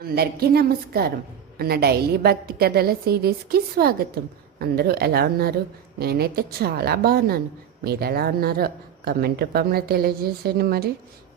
అందరికీ నమస్కారం. మన డైలీ భక్తి కథల సిరీస్కి స్వాగతం. అందరూ ఎలా ఉన్నారు? నేనైతే చాలా బాగున్నాను. మీరు ఎలా ఉన్నారో కమెంట్ రూపంలో తెలియజేసండి. మరి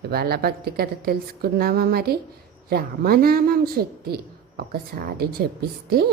ఇవాళ భక్తి కథ తెలుసుకుందామా? మరి రామనామం శక్తి ఒకసారి జపిస్తే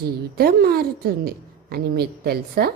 జీవితం మారుతుంది అని మీకు తెలుసా?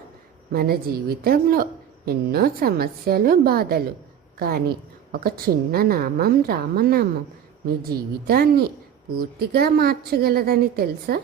మన జీవితంలో ఎన్నో సమస్యలు, బాధలు, కానీ ఒక చిన్న నామం, రామనామం మీ జీవితాన్ని పూర్తిగా మార్చగలదని తెలుసా?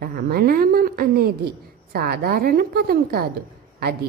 రామనామం అనేది సాధారణ పదం కాదు, అది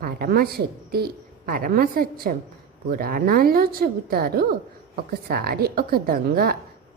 పరమశక్తి, పరమసత్యం. పురాణాల్లో చెబుతారు, ఒకసారి ఒక దొంగ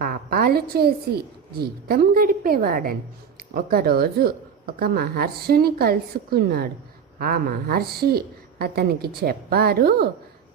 పాపాలు చేసి జీవితం గడిపేవాడని. ఒకరోజు ఒక మహర్షిని కలుసుకున్నాడు. ఆ మహర్షి అతనికి చెప్పారు,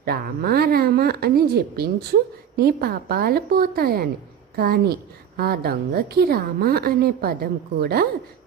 రామా రామ అని జపించు, నీ పాపాలు పోతాయని. కానీ ఆ దొంగకి రామ అనే పదం కూడా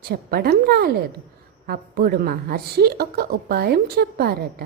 చెప్పడం రాలేదు. అప్పుడు మహర్షి ఒక ఉపాయం చెప్పారట.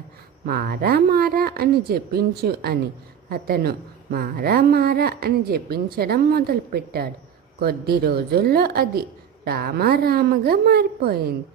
మారా మారా అని జపించు అని. అతను మారా మారా అని జపించడం మొదలుపెట్టాడు. కొద్ది రోజుల్లో అది రామారామగా మారిపోయింది.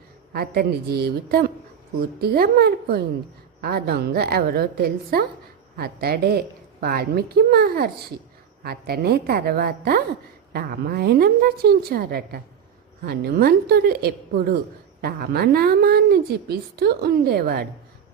అతని జీవితం పూర్తిగా మారిపోయింది. ఆ దొంగ ఎవరో తెలుసా? అతడే వాల్మీకి మహర్షి. అతనే తర్వాత రామాయణం రచించారట. హనుమంతుడు ఎప్పుడు రామనామాన్ని జపిస్తూ ఉండేవాడు.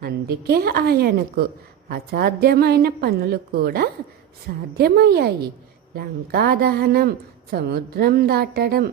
అందుకే ఆయనకు అసాధ్యమైన పనులు కూడా సాధ్యమయ్యాయి. లంకా దహనం, సముద్రం దాటడం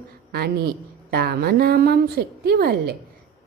అని రామనామం శక్తి వల్లే.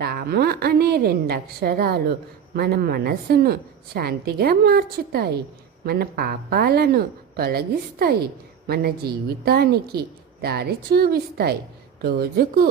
రామ అనే 2 అక్షరాలు మన మనసును శాంతిగా మార్చుతాయి, మన పాపాలను తొలగిస్తాయి, మన జీవితానికి దారి చూపిస్తాయి. రోజుకు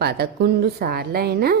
11 సార్లైనా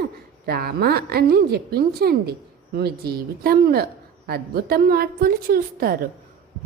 రామ అని జపించండి. మీ జీవితంలో అద్భుత మార్పులు చూస్తారు.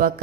ఒక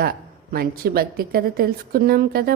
మంచి భక్తి కథ తెలుసుకున్నాం కదా.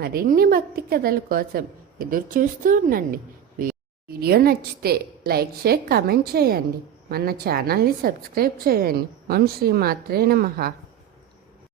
మరిన్ని భక్తి కథల కోసం ఎదురు చూస్తూ ఉండండి. వీడియో నచ్చితే లైక్, షేర్, కామెంట్ చేయండి. మన ఛానల్ని సబ్స్క్రైబ్ చేయండి. ఓం శ్రీ మాత్రే నమః.